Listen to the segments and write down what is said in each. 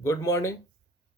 Good morning.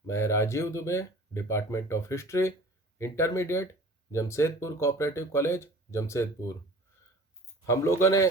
मैं Rajiv Dubey, department of history, intermediate, Jamshedpur cooperative college, Jamshedpur. हम लोगों ने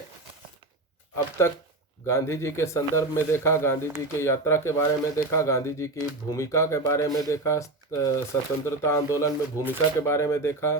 अब तक गांधी जी के संदर्भ में देखा, गांधी जी की यात्रा के बारे में देखा, गांधी जी की भूमिका के बारे में देखा, स्वतंत्रता आंदोलन में भूमिका के बारे में देखा,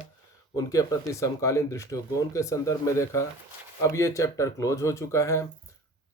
उनके प्रति समकालीन दृष्टिकोण के संदर्भ में देखा। अब ये चैप्टर क्लोज हो चुका है,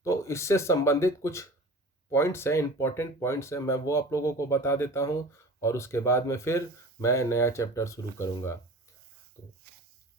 तो इससे संबंधित कुछ पॉइंट्स हैं, इंपॉर्टेंट पॉइंट्स हैं, मैं वो आप लोगों को बता देता हूँ और उसके बाद में फिर मैं नया चैप्टर शुरू करूँगा। तो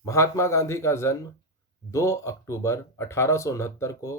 महात्मा गांधी का जन्म 2 अक्टूबर 1869 को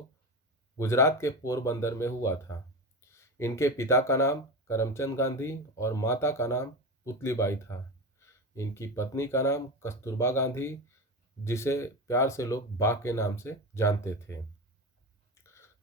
गुजरात के पोरबंदर में हुआ था। इनके पिता का नाम करमचंद गांधी और माता का नाम पुतलीबाई था। इनकी पत्नी का नाम कस्तूरबा गांधी, जिसे प्यार से लोग बा के नाम से जानते थे।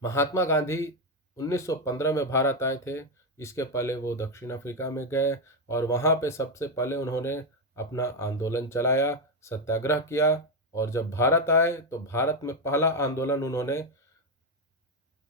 महात्मा गांधी 1915 में भारत आए थे। इसके पहले वो दक्षिण अफ्रीका में गए और वहाँ पे सबसे पहले उन्होंने अपना आंदोलन चलाया, सत्याग्रह किया। और जब भारत आए तो भारत में पहला आंदोलन उन्होंने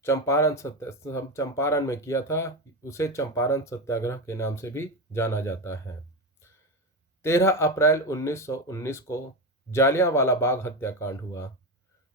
चंपारण में किया था। उसे चंपारण सत्याग्रह के नाम से भी जाना जाता है। 13 अप्रैल 1919 को जालियांवाला बाग हत्याकांड हुआ।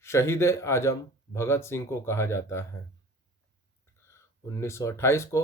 शहीद आजम भगत सिंह को कहा जाता है। 1928 को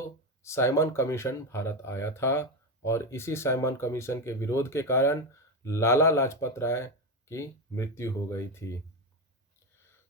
साइमन कमीशन भारत आया था और इसी साइमन कमीशन के विरोध के कारण लाला लाजपत राय की मृत्यु हो गई थी।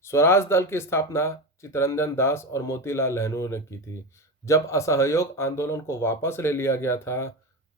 स्वराज दल की स्थापना चित्तरंजन दास और मोतीलाल नेहरू ने की थी। जब असहयोग आंदोलन को वापस ले लिया गया था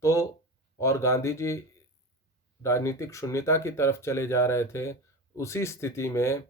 तो और गांधी जी राजनीतिक शून्यता की तरफ चले जा रहे थे, उसी स्थिति में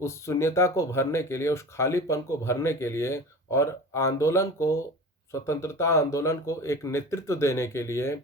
उस शून्यता को भरने के लिए, उस खालीपन को भरने के लिए और आंदोलन को, स्वतंत्रता आंदोलन को एक नेतृत्व देने के लिए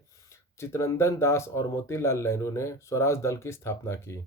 चित्तरंजन दास और मोतीलाल नेहरू ने स्वराज दल की स्थापना की।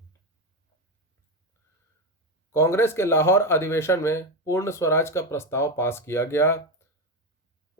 कांग्रेस के लाहौर अधिवेशन में पूर्ण स्वराज का प्रस्ताव पास किया गया।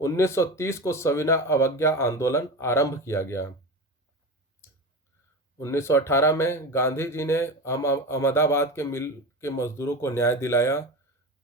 1930 को सविनय अवज्ञा आंदोलन आरंभ किया गया। 1918 में गांधी जी ने अहमदाबाद के मिल के मजदूरों को न्याय दिलाया।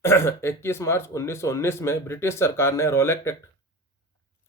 21 मार्च 1919 में ब्रिटिश सरकार ने रॉलेट एक्ट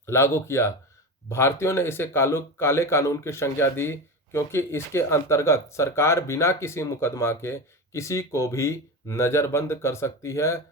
लागू किया। भारतीयों ने इसे काले कानून की संज्ञा दी, क्योंकि इसके अंतर्गत सरकार बिना किसी मुकदमा के किसी को भी नज़रबंद कर सकती है,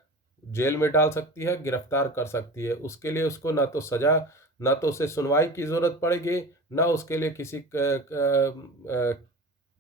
जेल में डाल सकती है, गिरफ्तार कर सकती है। उसके लिए उसको ना तो सजा, ना तो उसे सुनवाई की ज़रूरत पड़ेगी, ना उसके लिए किसी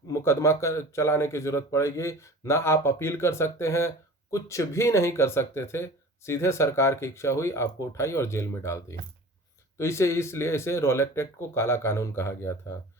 मुकदमा चलाने की ज़रूरत पड़ेगी, ना आप अपील कर सकते हैं, कुछ भी नहीं कर सकते थे। सीधे सरकार की इच्छा हुई, आपको उठाई और जेल में डाल दी। तो इसलिए इसे रॉलेट एक्ट को काला कानून कहा गया था।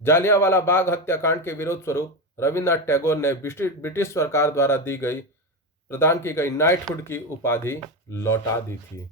जालियांवाला बाग हत्याकांड के विरोध स्वरूप रविन्द्रनाथ टैगोर ने ब्रिटिश सरकार द्वारा प्रदान की गई नाइटहुड की उपाधि लौटा दी थी।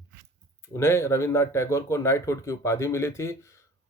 उन्हें, रविन्द्रनाथ टैगोर को नाइटहुड की उपाधि मिली थी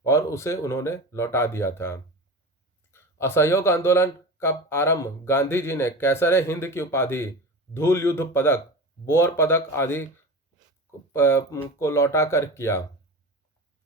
और उसे उन्होंने लौटा दिया था। असहयोग आंदोलन का आरंभ गांधी जी ने कैसर हिंद की उपाधि, धूल युद्ध पदक, बोर पदक आदि को लौटाकर किया।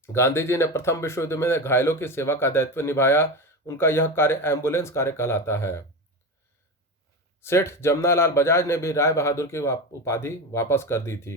गांधी जी ने प्रथम विश्व युद्ध में घायलों की सेवा का दायित्व निभाया। उनका यह कार्य एम्बुलेंस कार्य कहलाता है। सेठ जमनालाल बजाज ने भी राय बहादुर की उपाधि वापस कर दी थी।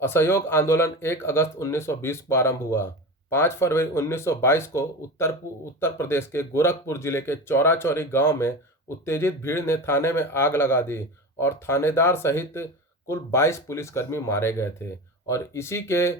असहयोग आंदोलन 1 अगस्त 1920 को आरंभ हुआ। 5 फरवरी 1922 को उत्तर प्रदेश के गोरखपुर जिले के चौरा चौरी गांव में उत्तेजित भीड़ ने थाने में आग लगा दी और थानेदार सहित कुल 22 पुलिसकर्मी मारे गए थे और इसी के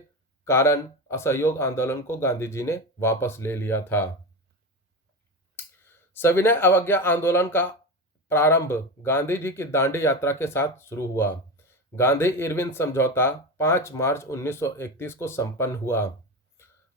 कारण असहयोग आंदोलन को गांधी जी ने वापस ले लिया था। सविनय अवज्ञा आंदोलन का प्रारंभ गांधी जी की दांडी यात्रा के साथ शुरू हुआ। गांधी इरविन समझौता 5 मार्च 1931 को संपन्न हुआ।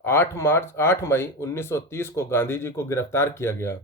8 मई 1930 को गांधी जी को गिरफ्तार किया गया।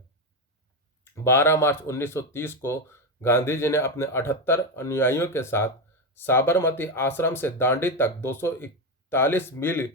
12 मार्च 1930 को गांधी जी ने अपने 78 अनुयायियों के साथ साबरमती आश्रम से दांडी तक 241 मील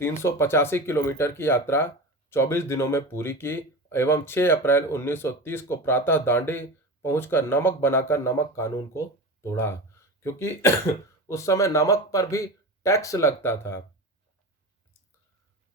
385 किलोमीटर की यात्रा 24 दिनों में पूरी की एवं 6 अप्रैल 1930 को प्रातः दांडी पहुंचकर नमक बनाकर नमक कानून को तोड़ा, क्योंकि उस समय नमक पर भी टैक्स लगता था।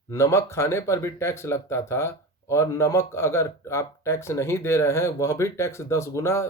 नमक खाने पर भी टैक्स लगता था और नमक अगर आप टैक्स नहीं दे रहे हैं, वह भी टैक्स 10 गुना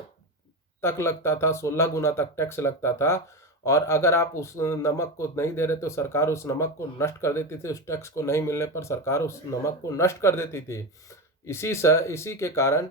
तक लगता था, 16 गुना तक टैक्स लगता था। और अगर आप उस नमक को नहीं दे रहे तो सरकार उस नमक को नष्ट कर देती थी। उस टैक्स को नहीं मिलने पर सरकार उस नमक को नष्ट कर देती थी। इसी के कारण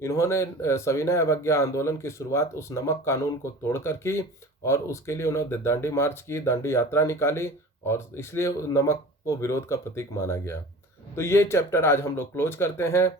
इन्होंने सविनय अवज्ञा आंदोलन की शुरुआत उस नमक कानून को तोड़कर की, और उसके लिए उन्होंने दांडी मार्च की, दांडी यात्रा निकाली, और इसलिए नमक को विरोध का प्रतीक माना गया। तो ये चैप्टर आज हम लोग क्लोज करते हैं।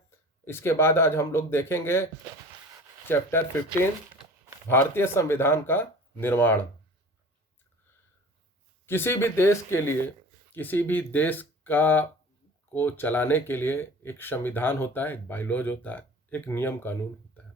इसके बाद आज हम लोग देखेंगे चैप्टर 15, भारतीय संविधान का निर्माण। किसी भी देश के लिए, किसी भी देश को चलाने के लिए एक संविधान होता है, एक बायलॉज होता है, एक नियम कानून होता है।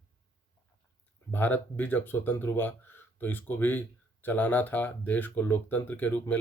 भारत भी जब स्वतंत्र हुआ तो इसको भी चलाना था, देश को लोकतंत्र के रूप में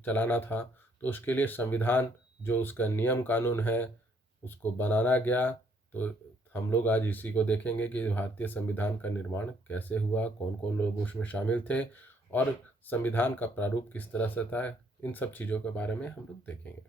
चलाना था, तो उसके लिए संविधान जो उसका नियम कानून है उसको बनाना गया। तो हम लोग आज इसी को देखेंगे कि भारतीय संविधान का निर्माण कैसे हुआ, कौन कौन लोग उसमें शामिल थे, और संविधान का प्रारूप किस तरह से था। इन सब चीज़ों के बारे में हम लोग देखेंगे।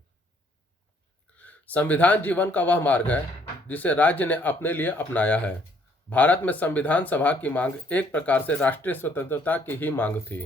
संविधान जीवन का वह मार्ग है जिसे राज्य ने अपने लिए अपनाया है। भारत में संविधान सभा की मांग एक प्रकार से राष्ट्रीय स्वतंत्रता की ही मांग थी,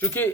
क्योंकि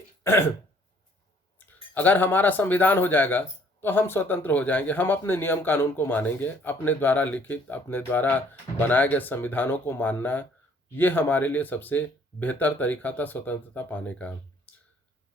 अगर हमारा संविधान हो जाएगा तो हम स्वतंत्र हो जाएंगे, हम अपने नियम कानून को मानेंगे, अपने द्वारा लिखित, अपने द्वारा बनाए गए संविधानों को मानना, ये हमारे लिए सबसे बेहतर तरीका था स्वतंत्रता पाने का।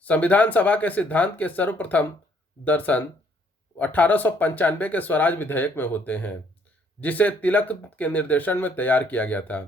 संविधान सभा के सिद्धांत के सर्वप्रथम दर्शन 1895 के स्वराज विधेयक में होते हैं, जिसे तिलक के निर्देशन में तैयार किया गया था।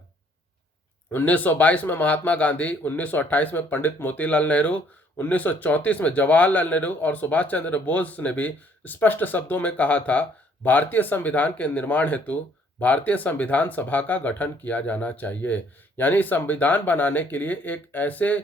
1922 में महात्मा गांधी, 1928 में पंडित मोतीलाल नेहरू, 1934 में जवाहरलाल नेहरू और सुभाष चंद्र बोस ने भी स्पष्ट शब्दों में कहा था, भारतीय संविधान के निर्माण हेतु भारतीय संविधान सभा का गठन किया जाना चाहिए। यानी संविधान बनाने के लिए एक ऐसे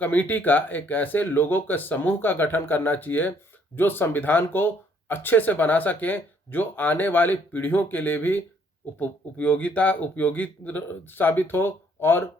कमेटी का, एक ऐसे लोगों के समूह का गठन करना चाहिए जो संविधान को अच्छे से बना सके, जो आने वाली पीढ़ियों के लिए भी उपयोगी साबित हो और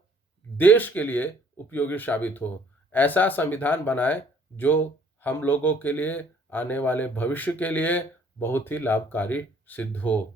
देश के लिए उपयोगी साबित हो। ऐसा संविधान बनाए जो हम लोगों के लिए, आने वाले भविष्य के लिए बहुत ही लाभकारी सिद्ध हो।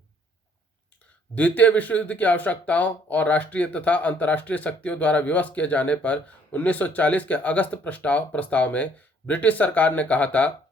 द्वितीय विश्व युद्ध की आवश्यकताओं और राष्ट्रीय तथा अंतर्राष्ट्रीय शक्तियों द्वारा विवश किए जाने पर 1940 के अगस्त प्रस्ताव में ब्रिटिश सरकार ने कहा था,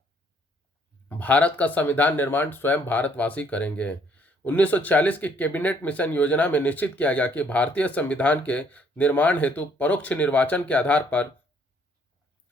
भारत का संविधान निर्माण स्वयं भारतवासी करेंगे। 1946 की कैबिनेट मिशन योजना में निश्चित किया गया कि भारतीय संविधान के निर्माण हेतु परोक्ष निर्वाचन के आधार पर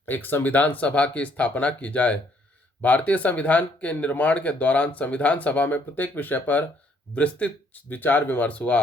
एक संविधान सभा की स्थापना की जाए। भारतीय संविधान के निर्माण के दौरान संविधान सभा में प्रत्येक विषय पर विस्तृत विचार विमर्श हुआ।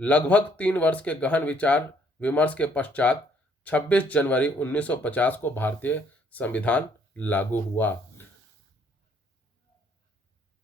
लगभग 3 वर्ष के गहन विचार विमर्श के पश्चात 26 जनवरी 1950 को भारतीय संविधान लागू हुआ।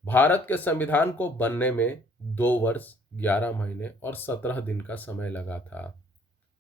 भारत के संविधान को बनने में 2 वर्ष 11 महीने और 17 दिन का समय लगा था,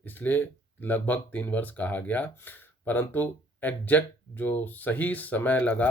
इसलिए लगभग 3 वर्ष कहा गया, परंतु एग्जैक्ट जो सही समय लगा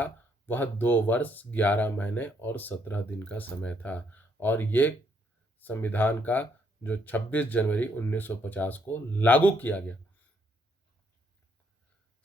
वह 2 वर्ष 11 महीने और 17 दिन का समय था। और ये संविधान का जो 26 जनवरी 1950 को लागू किया गया।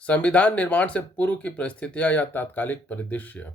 संविधान निर्माण से पूर्व की परिस्थितियां या तात्कालिक परिदृश्य।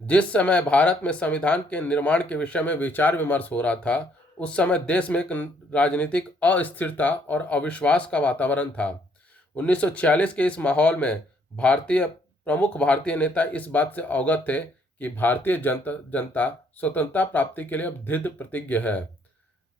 जिस समय भारत में संविधान के निर्माण के विषय में विचार विमर्श हो रहा था, उस समय देश में एक राजनीतिक अस्थिरता और अविश्वास का वातावरण था। 1946 के इस माहौल में प्रमुख भारतीय नेता इस बात से अवगत थे कि भारतीय जनता स्वतंत्रता प्राप्ति के लिए अब दृढ़ प्रतिज्ञ है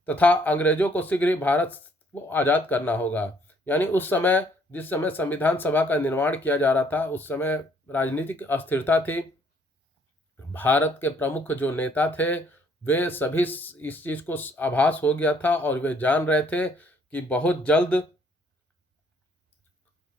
तथा अंग्रेजों को शीघ्र ही भारत को आज़ाद करना होगा। यानी उस समय, जिस समय संविधान सभा का निर्माण किया जा रहा था, उस समय राजनीतिक अस्थिरता थी। भारत के प्रमुख जो नेता थे वे सभी इस चीज़ को आभास हो गया था और वे जान रहे थे कि बहुत जल्द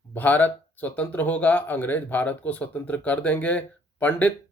भारत स्वतंत्र होगा, अंग्रेज भारत को स्वतंत्र कर देंगे। पंडित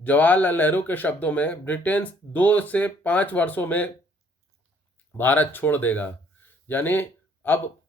जवाहरलाल नेहरू के शब्दों में, ब्रिटेन 2 से 5 वर्षों में भारत छोड़ देगा। यानी अब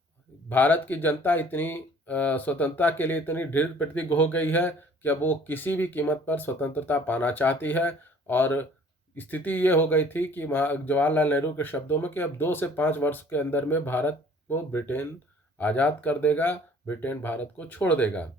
भारत की जनता इतनी स्वतंत्रता के लिए इतनी दृढ़ प्रतिज्ञ हो गई है कि अब वो किसी भी कीमत पर स्वतंत्रता पाना चाहती है। और स्थिति ये हो गई थी कि जवाहरलाल नेहरू के शब्दों में कि अब 2 से 5 वर्ष के अंदर में भारत को ब्रिटेन आज़ाद कर देगा, ब्रिटेन भारत को छोड़ देगा।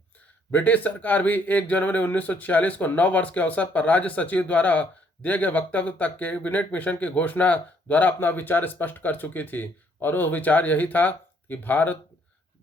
ब्रिटिश सरकार भी 1 जनवरी 1946 को 9 वर्ष के अवसर पर राज्य सचिव द्वारा दिए गए वक्तव्य तक कैबिनेट मिशन की घोषणा द्वारा अपना विचार स्पष्ट कर चुकी थी और वो विचार यही था कि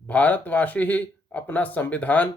भारतवासी ही अपना संविधान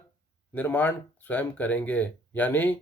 निर्माण स्वयं करेंगे। यानी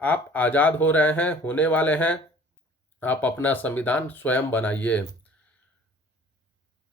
आप आज़ाद हो रहे हैं, होने वाले हैं, आप अपना संविधान स्वयं बनाइए।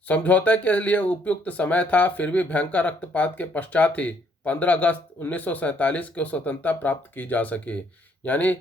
समझौते के लिए उपयुक्त समय था, फिर भी भयंकर रक्तपात के पश्चात ही 15 अगस्त 1947 को स्वतंत्रता प्राप्त की जा सकी। यानी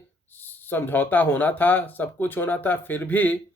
समझौता होना था, सब कुछ होना था, फिर भी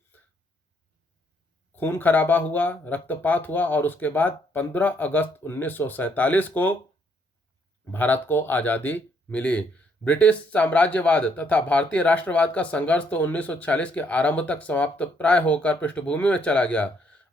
खून खराबा हुआ, रक्तपात हुआ और उसके बाद 15 अगस्त 1947 को भारत को आज़ादी मिली। ब्रिटिश साम्राज्यवाद तथा भारतीय राष्ट्रवाद का संघर्ष तो 1946 के आरंभ तक समाप्त प्राय होकर पृष्ठभूमि में चला गया।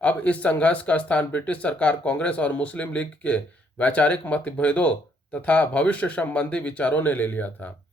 अब इस संघर्ष का स्थान ब्रिटिश सरकार, कांग्रेस और मुस्लिम लीग के वैचारिक मतभेदों तथा भविष्य संबंधी विचारों ने ले लिया था।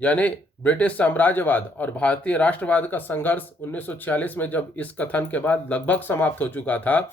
यानी ब्रिटिश साम्राज्यवाद और भारतीय राष्ट्रवाद का संघर्ष 1946 में जब इस कथन के बाद लगभग समाप्त हो चुका था,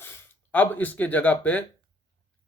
अब इसके जगह पे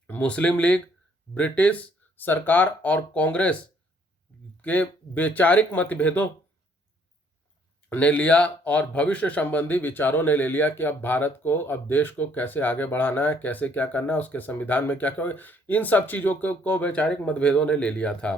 मुस्लिम लीग, ब्रिटिश सरकार और कांग्रेस के वैचारिक मतभेदों ने लिया और भविष्य संबंधी विचारों ने ले लिया कि अब भारत को, अब देश को कैसे आगे बढ़ाना है, कैसे क्या करना है, उसके संविधान में क्या क्या, इन सब चीज़ों को वैचारिक मतभेदों ने ले लिया था।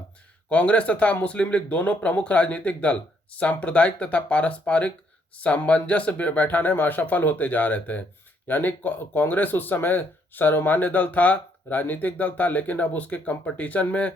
कांग्रेस तथा मुस्लिम लीग दोनों प्रमुख राजनीतिक दल सांप्रदायिक तथा पारस्परिक सामंजस्य बैठाने में असफल होते जा रहे थे। यानी कांग्रेस उस समय सर्वमान्य दल था, राजनीतिक दल था, लेकिन अब उसके कंपटीशन में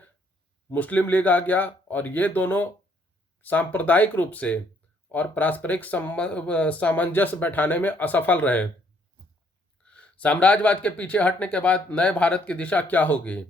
मुस्लिम लीग आ गया और ये दोनों सांप्रदायिक रूप से और पारस्परिक सामंजस्य बैठाने में असफल रहे। साम्राज्यवाद के पीछे हटने के बाद नए भारत की दिशा क्या होगी?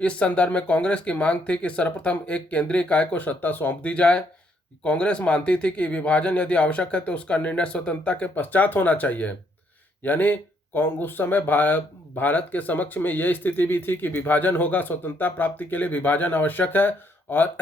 इस संदर्भ में कांग्रेस की मांग थी कि सर्वप्रथम एक केंद्रीय इकाई को सत्ता सौंप दी जाए। कांग्रेस मानती थी कि विभाजन यदि आवश्यक है तो उसका निर्णय स्वतंत्रता के पश्चात होना चाहिए। यानी उस समय भारत के समक्ष में यह स्थिति भी थी कि विभाजन होगा, स्वतंत्रता प्राप्ति के लिए विभाजन आवश्यक है। और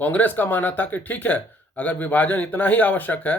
कांग्रेस का मानना था कि ठीक है, अगर विभाजन इतना ही आवश्यक है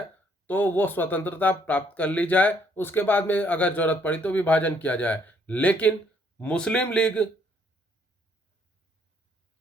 तो वो स्वतंत्रता प्राप्त कर ली जाए, उसके बाद में अगर जरूरत पड़ी तो विभाजन किया जाए। लेकिन मुस्लिम लीग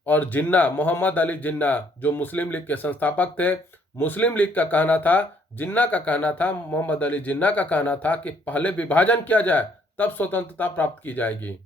और जिन्ना, मोहम्मद अली जिन्ना जो मुस्लिम लीग के संस्थापक थे, मुस्लिम लीग का कहना था, जिन्ना का कहना था, मोहम्मद अली जिन्ना का कहना था कि पहले विभाजन किया जाए तब स्वतंत्रता प्राप्त की जाएगी।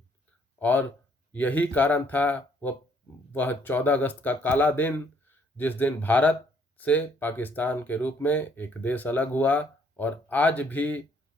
और यही कारण था वह 14 अगस्त का काला दिन, जिस दिन भारत से पाकिस्तान के रूप में एक देश अलग हुआ और आज भी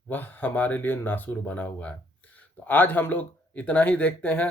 वह हमारे लिए नासूर बना हुआ है। तो आज हम लोग इतना ही देखते हैं।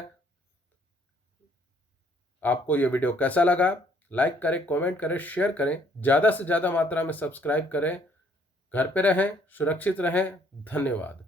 आपको ये वीडियो कैसा लगा? लाइक करें, कमेंट करें, शेयर करें, ज़्यादा से ज़्यादा मात्रा में सब्सक्राइब करें। घर पे रहें, सुरक्षित रहें। धन्यवाद।